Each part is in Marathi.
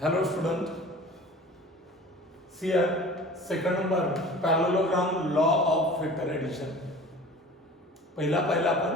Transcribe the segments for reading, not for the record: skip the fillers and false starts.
Hello student, see here second number parallelogram law of vector addition. पहिला आपण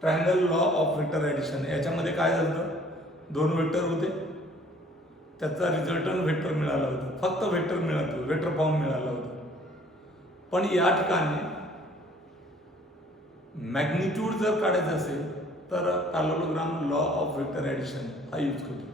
triangle law of vector addition याच्यामध्ये काय झालं, दोन वेक्टर होते, त्याचा रिझल्टंट वेक्टर मिळाला होता, फक्त वेक्टर मिळालं होतं, वेक्टर फॉर्म मिळाला होता. पण या ठिकाणी मॅग्निट्यूड जर काढायचं असेल तर parallelogram law of vector addition हा यूज करतो.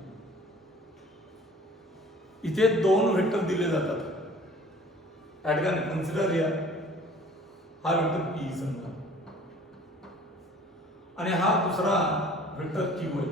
इथे दोन वेक्टर दिले जातात. या ठिकाणी कन्सिडर या हा वेक्टर पी समजा आणि हा दुसरा वेक्टर क्यू आहे,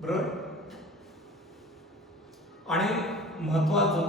बरोबर. आणि महत्वाचं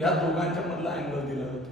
या दोघांच्या मधला अँगल दिला जातो.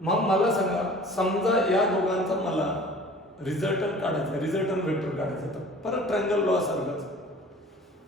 मग मला सांगा, समजा या दोघांचा मला रिझल्टंट काढायचं, रिझल्टंट वेक्टर काढायचं, तर परत ट्रायंगल लॉ सारखाच.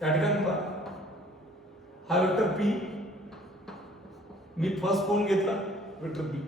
या ठिकाणी पहा, हा वेक्टर पी, मी फर्स्ट कोण घेतला वेक्टर पी,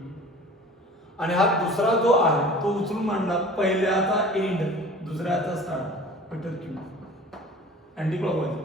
आणि हा दुसरा जो आहे तो उचलून मांडला, पहिल्याचा एंड दुसऱ्याचा start vector Q anti clockwise.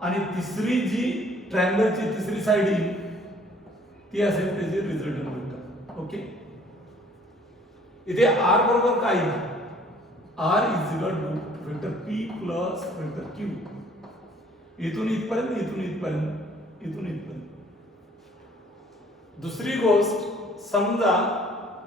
आणि तिसरी जी ट्रायंगलची तिसरी साइड येईल ती असेल त्याची रिझल्टंट वेक्टर. ओके, इथे आर बरोबर काय येईल, R is equal to vector P plus vector Q. इथून इथपर्यंत, इथून इथपर्यंत, इथून इथपर्यंत. दुसरी गोष्ट, समजा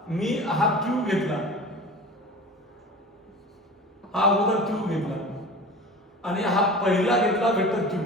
मी हा क्यू घेतला, हा अगोदर क्यू घेतला आणि हा पहिला घेतला वेक्टर क्यू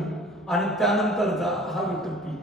आणि त्यानंतरचा हा वेक्टर पी,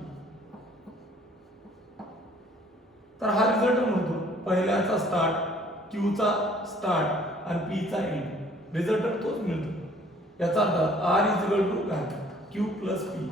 तर हा रिझल्टंट होतो. पहिल्याचा स्टार्ट, क्यूचा स्टार्ट आणि पीचा एंड, रिझल्टंट तोच मिळतो. याचा अर्थ आर इज इक्वल टू काय, क्यू प्लस पी.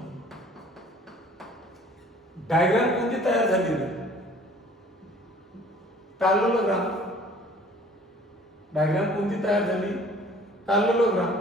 डायग्राम कोणती तयार झाली रे, पॅरलेलोग्राम. डायग्राम कोणती तयार झाली, पॅरलेलोग्राम.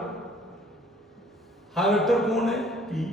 हा वेक्टर कोण आहे पी,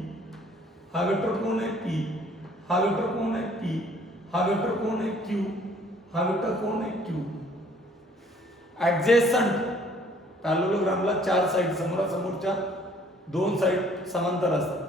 हा वेक्टर कोण आहे पी, हा वेक्टर कोण आहे पी, हा वेक्टर कोण आहे क्यू, हा वेक्टर कोण आहे क्यू. ऍडजेसंट पॅरलेलोग्रामला चार साइड, समोरासमोरच्या दोन साइड समांतर असतात,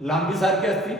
लांबी सारखी असते,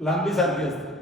लांबी सारखी असते.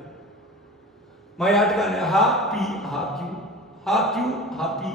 मग या ठिकाणी हा पी हा क्यू, हा क्यू हा पी,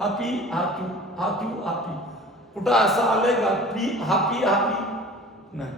हा पी हा क्यू, हा क्यू हा पी. कुठं असं आलंय का पी हा पी हा पी, नाही.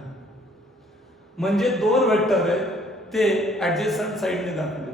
म्हणजे दोन वेक्टर आहेत ते ऍडजेसंट साइडने दाखवले.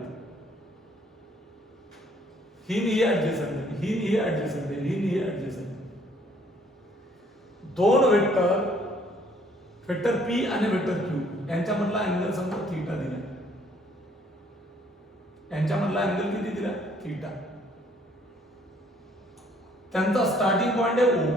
ही ऍडजेसंट आहे, ही ऍडजेसंट आहे, ही ऍडजेसंट. दोन वेक्टर, वेक्टर पी आणि वेक्टर क्यू यांच्यामधला अँगल समजा थीटा दिला, यांच्यामधला अँगल किती दिला, थीटा. त्यांचा स्टार्टिंग पॉइंट आहे ओ,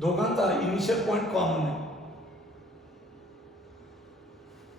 दोघांचा इनिशियल पॉइंट कॉमन आहे.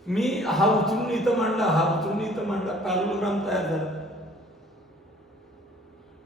मी हा उचलून इथं मांडला, हा उचलून इथं मांडला, पॅरलेलोग्राम तयार झाला.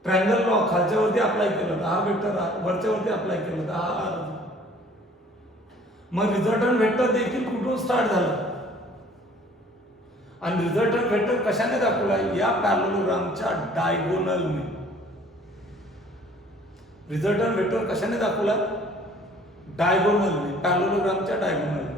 ट्रायंगल लॉ खालच्या वरती अप्लाय केला तर हा वेक्टर, वरच्या वरती अप्लाय केला तर हा आर. मग रिझल्टंट वेक्टर देखील कुठून स्टार्ट झाला आणि रिझल्टंट वेक्टर कशाने दाखवला, या पॅरलेलोग्रामच्या डायगोनलने. रिझल्टंट वेक्टर कशाने दाखवला, डायगोनलने, पॅरलेलोग्रामच्या डायगोनलने.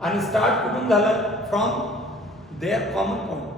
आणि स्टार्ट कुठून झाला, फ्रॉम देअर कॉमन पॉइंट,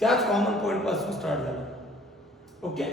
त्याच कॉमन पॉइंट पासून स्टार्ट झाला. ओके,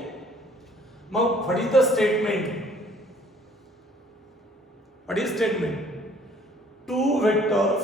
मग what is the statement, what is statement, two vectors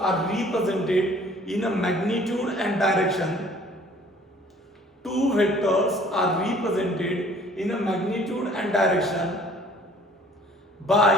are represented in a magnitude and direction. Two vectors are represented in a magnitude and direction by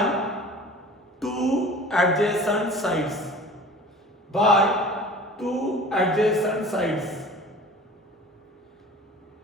two adjacent sides, by two adjacent sides,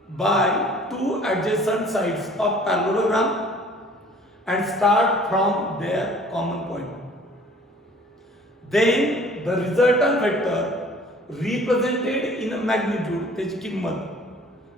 by two adjacent sides of parallelogram and start from their common point. Then the resultant vector represented in a magnitude, त्याची किंमत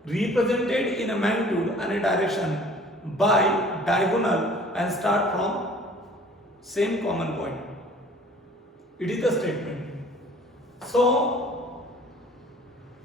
represented in a magnitude and a direction by diagonal and start from same common point. It is the statement. So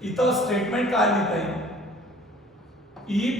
इथं स्टेटमेंट काय लिहिता येईल? इफ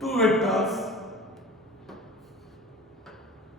टू वेक्टर्स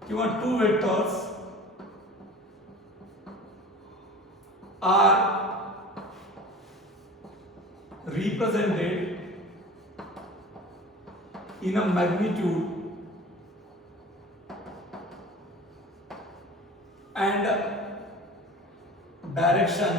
किंवा two vectors are represented in a magnitude and direction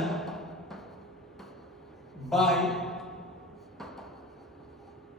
by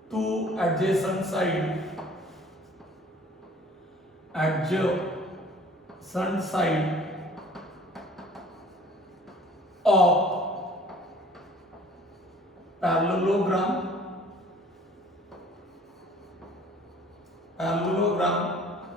two adjacent side of parallelogram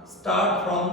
start from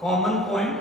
common point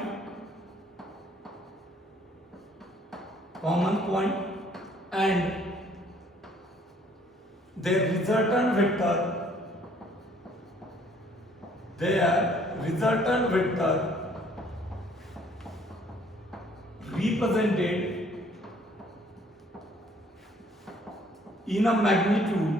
and their resultant vector represented in a magnitude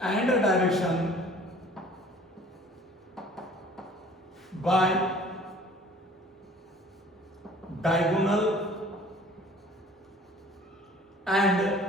and a direction by diagonal and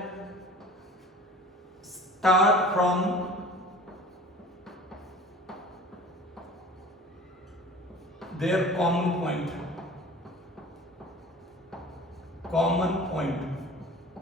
start from their common point.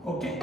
Okay,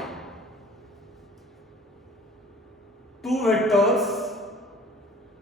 two vectors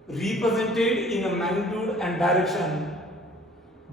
represented in a magnitude and direction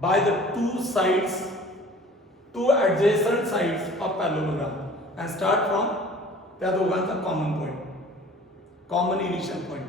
by the two adjacent sides of parallelogram and start from त्या दोघांचा common initial point.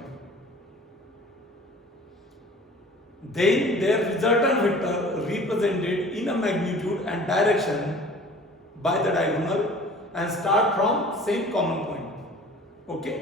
Then their resultant vector represented in a magnitude and direction by the diagonal and start from same common point. Okay,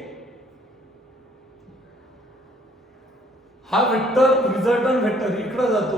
हा वेक्टर रिझल्टंट वेक्टर इकडे जातो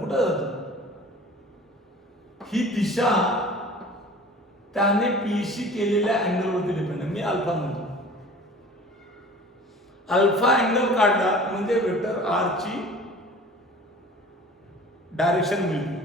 कुठे जातो? ही दिशा त्याने पीशी केलेल्या अँगल वरती डिपेंड आहे. मी अल्फा म्हणतो. अल्फा अँगल काढला म्हणजे वेक्टर आर ची डायरेक्शन मिळते.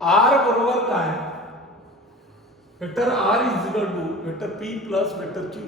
आर बरोबर काय? Vector R is equal to vector P plus vector Q.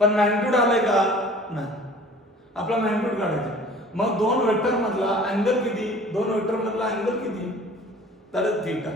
पण मॅग्निट्यूड आलाय का? नाही. आपला मॅग्निट्यूड काढायचा. मग दोन वेक्टर मधला अँगल किती? दोन वेक्टर मधला अँगल किती? तर थीटा.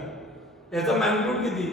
याचा मॅग्निट्यूड किती?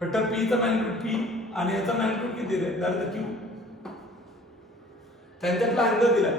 वेक्टर पी चा मॅग्निट्यूड पी आणि याचा मॅग्निट्यूड किती रे? तर क्यू. त्यांच्यातला अँगल दिला.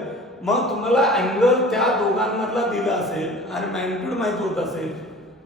मग तुम्हाला अँगल त्या दोघांमधला दिला असेल आणि मॅग्निट्यूड माहित होत असेल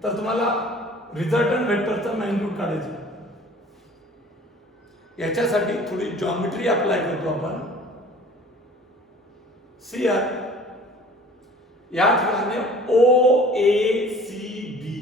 तर तुम्हाला रिझल्टंट वेक्टरचा मॅग्निट्यूड काढायचा. याच्यासाठी थोडी जॉमेट्री अप्लाय करतो आपण. सी आर या ठिकाणी ओ ए सी बी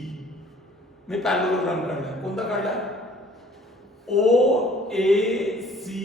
मी पॅरलेलोग्राम काढला. कोणता काढला? ओ ए सी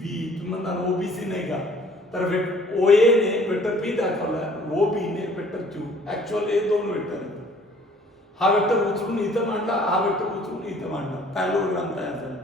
बी. तुम्ही म्हणता ओबीसी नाही का? तर ओ ए ने वेक्टर पी दाखवला, ओ बी ने वेक्टर क्यू. ऍक्च्युअली हे दोन वेक्टर आहेत. हा वेक्टर उचलून इथं मांडला, हा वेक्टर उचलून इथं मांडला. पॅरलेलोग्राम तयार झाला.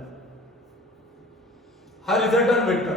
हा रिझल्टंट वेक्टर,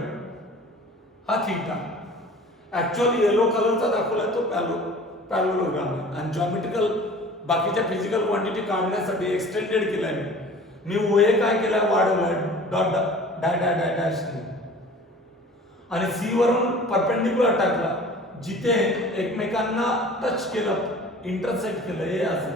हा थीटा. ऍक्च्युअली येलो कलरचा दाखवला तो पॅरलेलोग्राम आहे. आणि जॉमेट्रिकल बाकीच्या फिजिकल क्वांटिटी काढण्यासाठी एक्सटेंडेड केलाय मी ओए काय केला? वाढवलाय डॉट डॅश आणि सी वरून परपेंडिक्युलर टाकला. जिथे एकमेकांना टच केलं, इंटरसेक्ट केलं, हे असं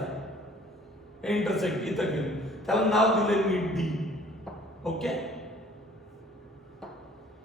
हे इंटरसेक्ट इथं केलं, त्याला नाव दिले मी डी. ओके,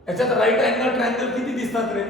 याच्यात राईट अँगल ट्रायंगल किती दिसतात रे?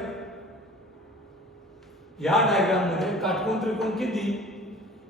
या डायग्राम मध्ये काटकोन त्रिकोण किती?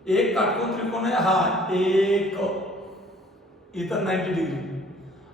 एक काटकोन त्रिकोण आहे हा एक इथं 90 डिग्री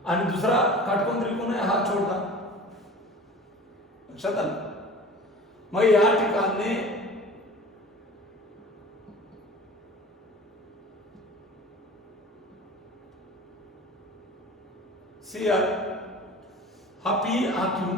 आणि दुसरा काटकोन त्रिकोण आहे हा छोटा. लक्षात आलं? मग या ठिकाणी सी आर हा पी हा क्यू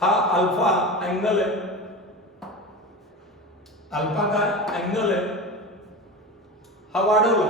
हा अल्फा अँगल आहे, अल्फा काय अँगल आहे, हा वाढवला.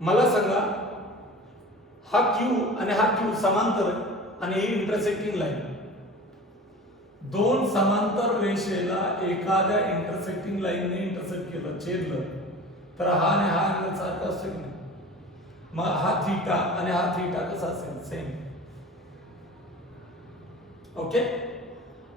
मला सांगा हा क्यू आणि हा क्यू समांतर आहे आणि ही इंटरसेक्टिंग लाईन. दोन समांतर रेषेला एखाद्या इंटरसेक्टिंग लाईनने इंटरसेक्ट केलं, छेदलं, तर हा आणि हा अँगल सारखा असतो की नाही? मग हा थीटा आणि हा थीटा कसा असेल? सेम. ओके.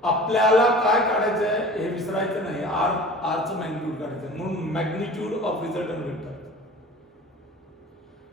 आपल्याला काय काढायचं आहे हे विसरायचं नाही. आरचं मॅग्निट्यूड काढायचं आहे. म्हणून magnitude of resultant vector,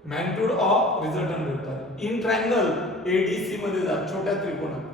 magnitude of resultant vector in triangle ADC मध्ये जा. छोट्या त्रिकोणात,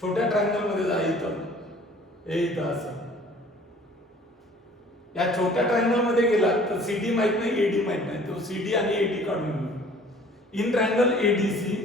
छोट्या ट्रायंगल मध्ये जा. इथं हे इथं असं या छोट्या ट्रायंगल मध्ये गेला तर सीडी माहित नाही, एडी माहित नाही, तो सीडी आणि एडी काढून घेऊ. In triangle ADC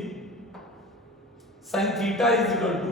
sin theta is equal to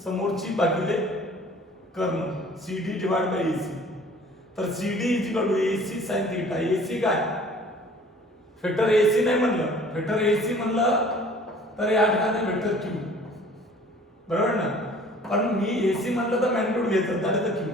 समोरची भागिले कर्ण सीडी डिवाइड बाय एसी. तर CD is equal to AC sin theta. AC काय? वेक्टर एसी नाही म्हणलं, वेक्टर एसी म्हणलं तर या ठिकाणी वेक्टर क्यू, बरोबर ना? पण मी एसी म्हणलं तर मॅग्निट्यूड घेतो, दॅट इज द क्यू.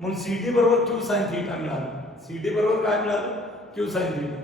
म्हणून सीडी बरोबर क्यू sin थीटा मिळालं. सीडी बरोबर काय मिळालं? Q sin theta.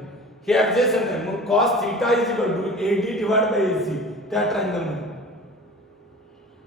हे ऍडजस्टंट आहे. मग cos theta is equal to AD divide by AC त्या ट्रायंगल मध्ये.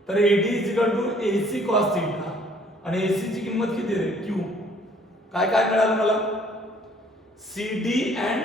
तर AD is equal to AC cos theta आणि एसी ची किंमत किती आहे? क्यू. काय काय मिळालं मला? सीडी अँड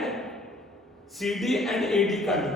एडी काढलं.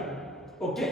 ओके,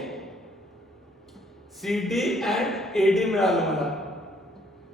सीडी अँड एडी मिळालं मला.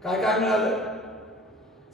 काय काय मिळालं?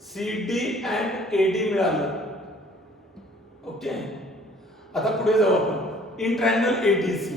सीडी अँड एडी मिळालं. ओके, आता पुढे जाऊ आपण. इन ट्रायंगल एडीसी,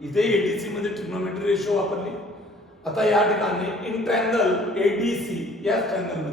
इथे एडीसी मध्ये ट्रिग्नोमेट्री रेशो वापरली. आता या ठिकाणी इन ट्रायंगल एडीसी या ट्रायंगल मध्ये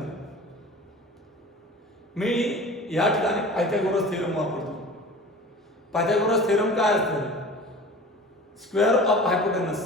मी या ठिकाणी पायथागोरस थेरम वापरतो. पायथागोरस थेरम काय असतं? स्क्वेअर ऑफ हायपोटेनस,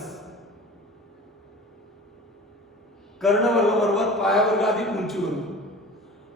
कर्ण वर्ग बरोबर पाया वर्ग अधिक उंची वर्ग.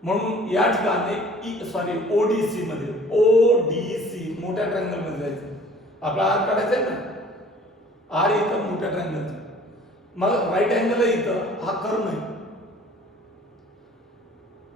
म्हणून या ठिकाणी ओडीसी मध्ये, ओडीसी मोठ्या ट्रायंगल मध्ये जायचं. आपला आर काढायचा आहे ना, आर इथं मोठ्या ट्रायंगलचा. मग राईट अँगल आहे इथं, हा कर्ण आहे.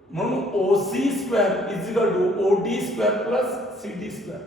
म्हणून OC square is equal to OD square plus CD square.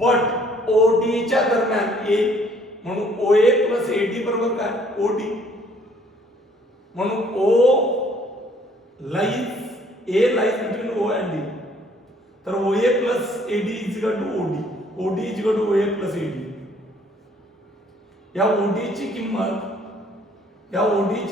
But ओडीच्या दरम्यान ए, म्हणून ओए प्लस एडी बरोबर काय? ओडी. म्हणून O lies, A lies between O and D. तर OA plus AD is equal to OD. OD is equal to OA plus AD. या ओडीची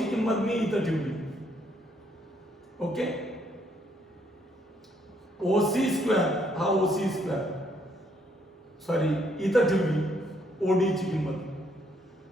किंमत मी इथं ठेवली. ओके, ओसी स्क्वेअर, हा ओसी स्क्वेअर इथं ठेवली ओडीची किंमत.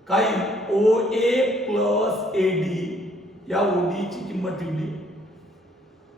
काय? ओ ए प्लस एडी या ओडीची किंमत ठेवली.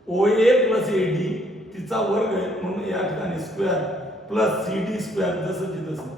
ओ ए प्लस एडी तिचा वर्ग आहे म्हणून या ठिकाणी स्क्वेअर प्लस सीडी स्क्वेअर जसं ती तसं.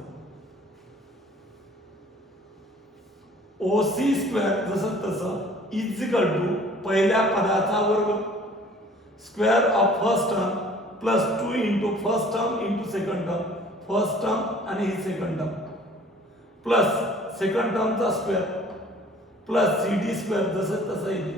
ओसी स्क्वेअर जसं तसं इज इक्वल टू पहिल्या पदाचा वर्ग square of first term plus 2 into first term into second term, first term आणि ही सेकंड टर्म प्लस सेकंड टर्मचा स्क्वेअर प्लस सीडी स्क्वेअर जसं तसं येते.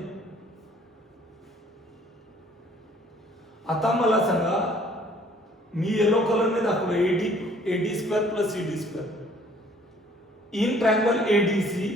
आता मला सांगा, मी येलो कलरने दाखवलं AD square plus CD square in triangle ADC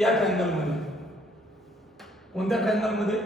या ट्रायंगल मध्ये. कोणत्या ट्रायंगल मध्ये?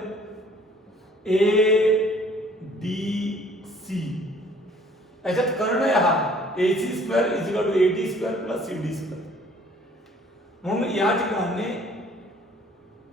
एडीसी. याच्यात कर्ण आहे हा AC square is equal to AD square plus CD square. म्हणून या ठिकाणी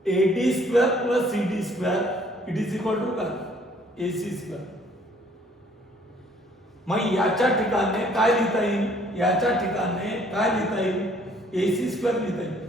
AD square plus CD square it is equal to काय? AC square. मग याच्या ठिकाणी काय लिहिता येईल? याच्या ठिकाणी काय लिहिता येईल? एसी स्क्वेअर लिहिता येईल.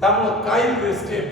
त्यामुळे काय step?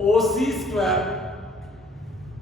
OC square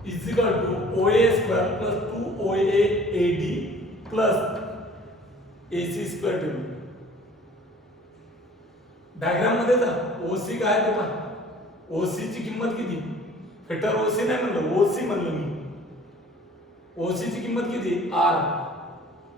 is equal to OA square plus 2OA AD plus AC square ठेवू. डायग्राम मध्ये जा. ओसी काय आहे पहा. ओसी ची किंमत किती? वेक्टर ओसी नाही म्हणलं, ओसी म्हणलं मी. ओसी ची किंमत किती? आर.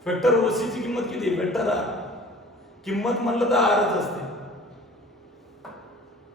वेक्टर ओसी ची किंमत किती? वेक्टर आर किंमत म्हणलं तर आरच असते.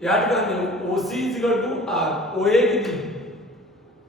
या ठिकाणी OC is equal to R. OA किती?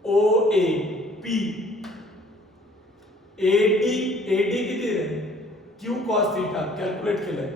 ओ ए पी एडी किती रे? क्यू कॉस थीटा कॅल्क्युलेट केलंय.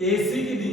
एसी किती?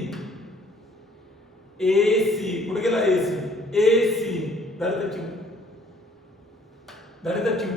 एसी कुठे गेला? AC that is the Q.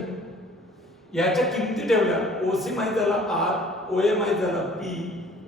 याच्या किमती ठेवल्या. ओसी माहित झाला आर, ओए माहित झाला पी,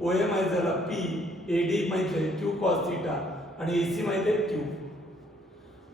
ओए माहित झाला पी, एडी माहित आहे क्यू कॉस थीटा आणि एसी माहित आहे क्यू.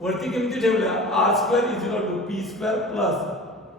वरती किमती ठेवल्या. R square is equal to P square plus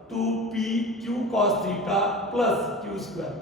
2p q cos theta plus q square.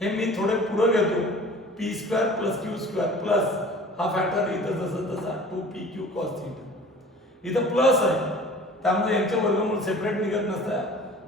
हे मी थोडे पुढे घेतो. p square plus q square plus हा फॅक्टर इथं जसं तसा 2p q cos थीटा. इथं प्लस आहे त्यामुळे यांचे वर्गमूळ सेपरेट निघत नसतं.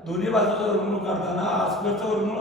दोन्ही बाजूचं वर्गमूळ काढताना r स्क्वेअरचं वर्गमूळ r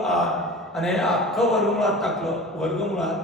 आणि हे अख्खं वर्गमूळात टाकलं. वर्गमूळात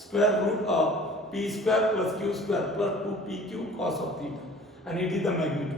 square root of p square plus q square plus 2pq cos of theta आणि इट इज द मॅग्निट्यूड.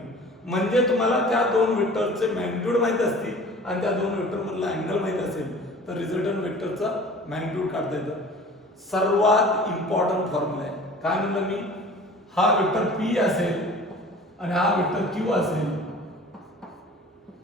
म्हणजे तुम्हाला त्या दोन वेक्टरचे मॅग्निट्यूड माहित असतील आणि त्या दोन वेक्टर मधला अँगल माहित असेल तर रिझल्टंट वेक्टरचा मॅग्निट्यूड काढता येतं. सर्वात इम्पॉर्टंट फॉर्म्युला आहे. काय म्हणलं मी? हा वेक्टर p असेल आणि हा वेक्टर q असेल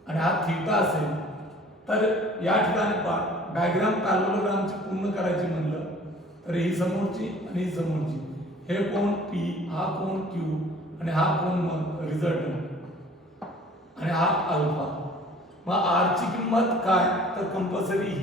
आणि हा थीटा असेल तर या ठिकाणी डायग्राम पॅरलोग्रामची पूर्ण करायची म्हणलं तर ही समोरची आणि ही समोरची. हे कोण p, हा कोण q आणि हा कोण मग रिझल्टंट आणि हा अल्फा. मग आर ची किंमत काय? तर compulsory he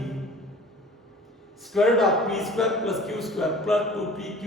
square of P square plus Q square plus 2pq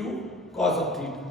cos of theta.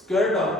Square of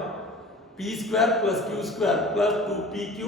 P square plus Q square plus 2pq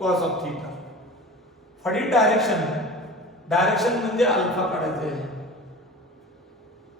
cos of theta. For direction म्हणजे अल्फा काढायचे आहे.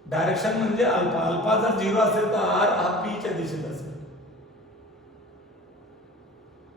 डायरेक्शन म्हणजे अल्फा. अल्फा जर 0 असेल तर आर हा p च्या दिशेत असेल.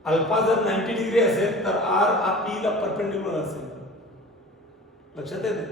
अल्फा जर 90 डिग्री असेल तर आर हा पी ला परपेंडिक्युलर असेल. लक्षात येते?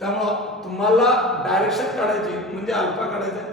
त्यामुळे तुम्हाला डायरेक्शन काढायची म्हणजे अल्फा काढायचा.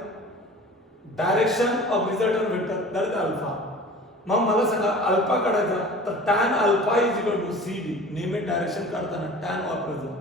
Direction of resultant vector that is alpha. मग मला सांगा अल्फा काढायचा तर tan alpha is equal to cd. नेहमी डायरेक्शन काढताना tan वापरायचं.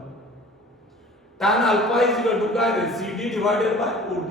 tan alpha is equal to काय रे? cd divided by od.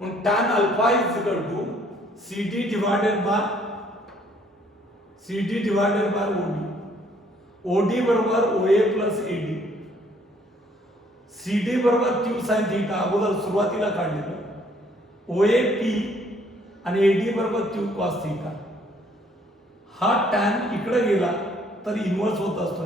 मग tan alpha is equal to cd divided by OD. OD बरोबर OA प्लस AD. CD बरोबर Q sin थीटा अगोदर सुरुवातीला काढलेलं. OA P आणि AD बरोबर Q cos थीटा. हा tan इकडे गेला तर इन्व्हर्स होत असतो.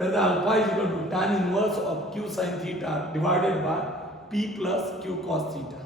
तर alpha is equal to tan inverse of Q sin theta divided by P plus Q cos theta.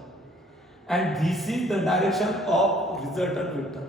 And this is the direction of resultant vector.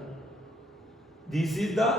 This is the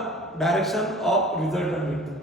direction of resultant vector.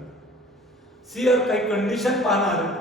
See here काही कंडिशन पाहणार आहे.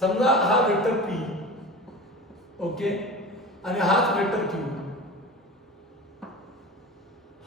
समजा हा वेक्टर p ओके आणि हाच वेक्टर q.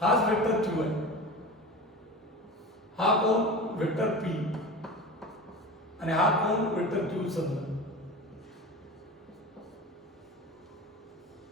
हाच वेक्टर q आहे. हा कोण? वेक्टर p आणि हा कोण? Vector q. समजा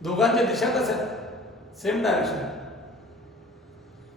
दोघांच्या दिशा कशा आहेत? सेम डायरेक्शन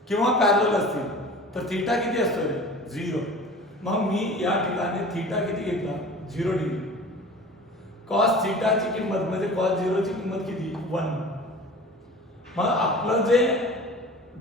किंवा पॅरलल असतील तर थीटा किती असतो रे? 0. मग मी या ठिकाणी थीटा किती घेतला? 0 डिग्री. कॉस थीटाची किंमत म्हणजे कॉस 0 ची किंमत किती? 1. मग आपलं जे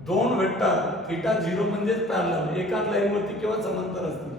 दोन वेक्टर थीटा 0 म्हणजेच पॅरलल एकाच लाईनवरती किंवा समांतर असतील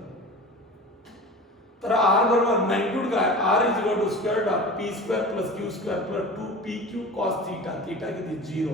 तर r बरोबर मॅग्निट्यूड काय? r is equal to square of p square plus q square plus 2pq cos theta. Theta किती? 0.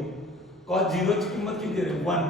cos 0 ची किंमत किती रे? 1.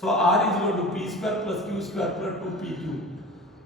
So r is equal to p square plus q square plus 2pq.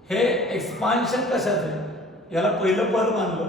हे एक्सपान्शन कशाचं आहे? याला पहिलं पद मानलं.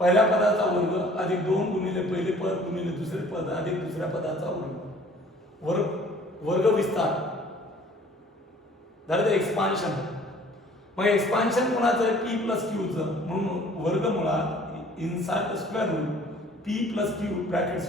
पहिल्या पदाचा वर्ग अधिक 2 गुणिले पहिले पद गुणिले दुसरे पद अधिक दुसऱ्या पदाचा वर्ग. वर्ग विस्तार दॅट इज एक्सपान्शन. मग एक्सपान्शन कोणाचं आहे? p प्लस q चं. म्हणून वर्गमुळात inside square root p plus q brackets.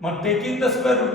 मग टेकिंग द स्क्वेअर रूट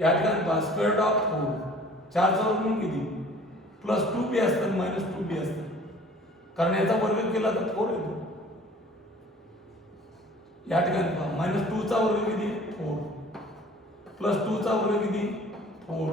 या ठिकाणी स्क्वेअर ऑफ 4. 4 चा वर्ग किती? प्लस 2b असतं मायनस 2b असतं. कारण याचा वर्ग केला तर 4 येतो. या ठिकाणी पहा मायनस 2 चा वर्ग किती? 4 प्लस 2 चा वर्ग किती? 4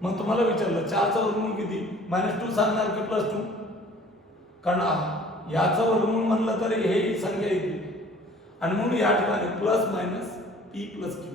मग तुम्हाला विचारलं 4चं वर्गमूळ किती, -2 सांगणार की +2? कारण याचं वर्गमूळ म्हणलं तर हे ही संख्या येते आणि म्हणून या ठिकाणी plus minus P plus Q.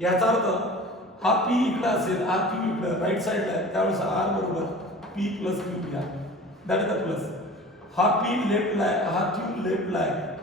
याचा अर्थ हा पी इकडे असेल, हा क्यू इकडे राईट साईडला आहे, त्यावेळेस आर बरोबर पी प्लस क्यू घ्या, दॅट इज द प्लस. हा पी लेफ्टला आहे, हा क्यू लेफ्टला आहे,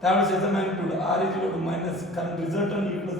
त्यावेळेस याचा magnitude R is equal to minus, कारण रिझल्टंट इकडे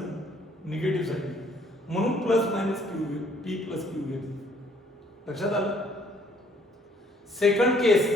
निगेटिव्ह साठी, म्हणून plus minus Q P plus Q घेतो. लक्षात आलं? सेकंड केस,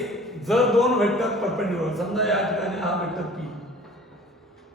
जर दोन वेक्टर परपेंडिक्युलर, समजा या ठिकाणी हा वेक्टर पी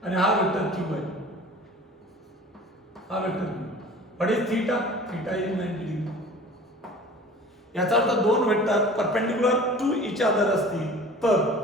आणि हा वेक्टर क्यू आहे, हा vector Q, what is theta? Theta is 90 degree. याचा अर्थ दोन vector perpendicular to each other असतील तर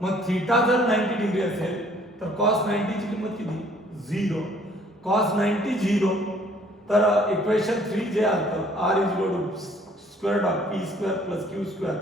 मग थीटा जर 90 डिग्री असेल तर cos 90 ची किंमत किती? 0. cos 90 0, तर इक्वेशन 3 जे आहे r is equal to square root of p square plus q square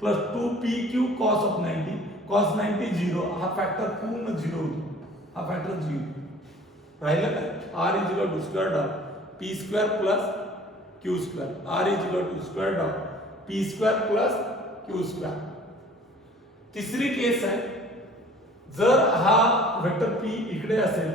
plus 2pq cos of 90, cos 90 0, हा फॅक्टर पूर्ण 0 होतो, हा फॅक्टर 0 राहिलं काय? r is equal to square root of p square plus q square, r is equal to square root of p square plus q square. तिसरी केस आहे, जर हा वेक्टर p इकडे असेल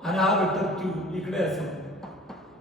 आणि हा वेक्टर q इकडे असेल,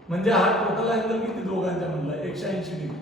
म्हणजे हा टोटल अँगल किती दोघांच्या मधला? 180 डिग्री,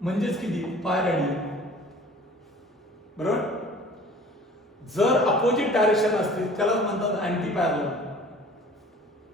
म्हणजेच किती? Pi radian. बरोबर? जर अपोजिट डायरेक्शन असतील त्याला म्हणतात अँटी पॅरलल.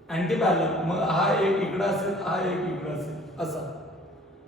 अँटी पॅरलल, मग हा एक इकडे असेल, हा एक इकडे असेल, असा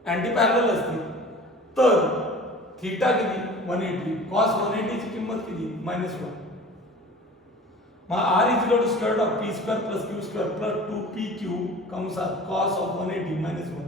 अँटी पॅरलल असतील तर थीटा किती? 180, cos 180 ची किंमत किती? -1. मग r is equal to square root of p square plus q square plus 2pq कंसात cos of 180 -1,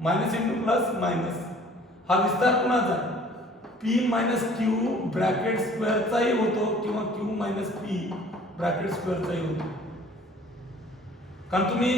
minus into plus minus, हा विस्तार कुणाचा? p मायनस q ब्रॅकेट स्क्वेअरचाही होतो किंवा q मायनस p ब्रॅकेट स्क्वेअरचाही होतो. कारण तुम्ही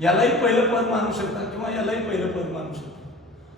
यालाही पहिलं पद मानू शकता किंवा यालाही पहिलं पद मानू शकता.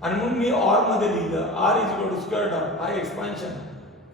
आणि म्हणून मी ऑर मध्ये लिहिलं r is equal to square root of, हा expansion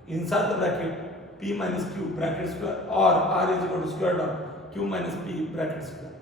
inside the bracket p minus q bracket square or r is equal to square root of q minus p bracket square.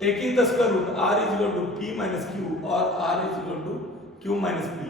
Taking the square root, r is equal to p minus q or r is equal to q minus p.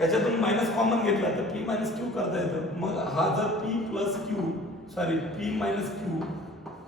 याच्यातून मायनस कॉमन घेतला तर p minus q करता येतं. मग हा जर p plus q sorry p minus q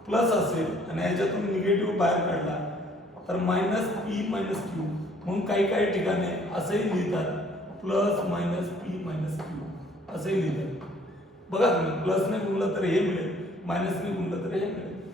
plus असेल आणि याच्यातून निगेटिव्ह बाहेर काढला तर मायनस p minus q, म्हणून काही काही ठिकाणी असेही लिहितात plus minus p minus q असेही लिहितात. बघा तुम्ही, प्लसने गुणलं तर हे मिळेल, मायनसने गुणलं तर हे मिळेल.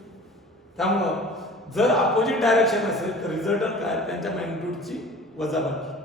त्यामुळं जर अपोजिट डायरेक्शन असेल तर रिझल्टंट काय? त्यांच्या मॅग्निट्यूडची वजाबाकी,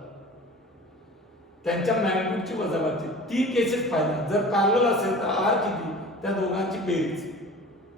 त्यांच्या मॅग्निट्यूडची वजाबाकी. 3 केसेस पाहिल्या. जर पॅरलल असेल तर आर किती? त्या दोघांची बेरीज,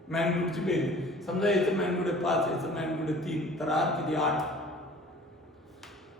मॅग्निट्यूडची बेरीज. समजा याचं मॅग्निट्यूड आहे 5, याचं मॅग्निट्यूड आहे 3, तर आर किती? 8.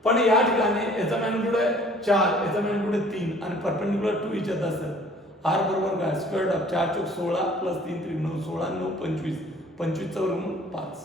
पण या ठिकाणी याचा मॅग्निट्यूड आहे 4, याचा मॅग्निट्यूड आहे 3 आणि परपेंडिक्युलर टू इच अदर असेल. r बरोबर काय? स्क्वेअर रूट ऑफ 4 चौक 16 प्लस 3 त्रिक 9, 16 9 25, 25 चा वर्गमूळ 5.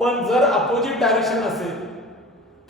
पण जर अपोजिट डायरेक्शन असेल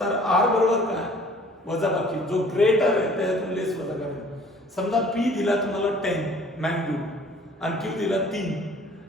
तर r बरोबर काय? वजाबाकी, जो ग्रेटर आहे त्याच्यातून लेस वजा करायचा. समजा p दिला तुम्हाला 10 मॅग्निट्यूड आणि q दिला 3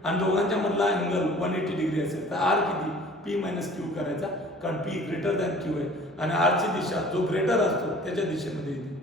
आणि दोघांच्या मधला अँगल 180 डिग्री असेल तर r किती? p q करायचा, कारण p ग्रेटर दॅन q आहे आणि r ची दिशा जो ग्रेटर असतो त्याच्या दिशेमध्ये येते.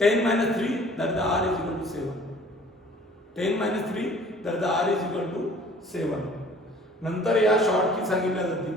10 minus 3, that is the r is equal to 7. 10 minus 3, that is the r is equal to 7. नंतर या शॉर्ट की सांगितल्या जातील,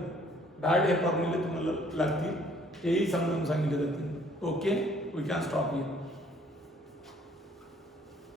डायरेक्ट हे फॉर्म्युले तुम्हाला लागतील, तेही समजावून सांगितले जातील. Okay, we can stop here.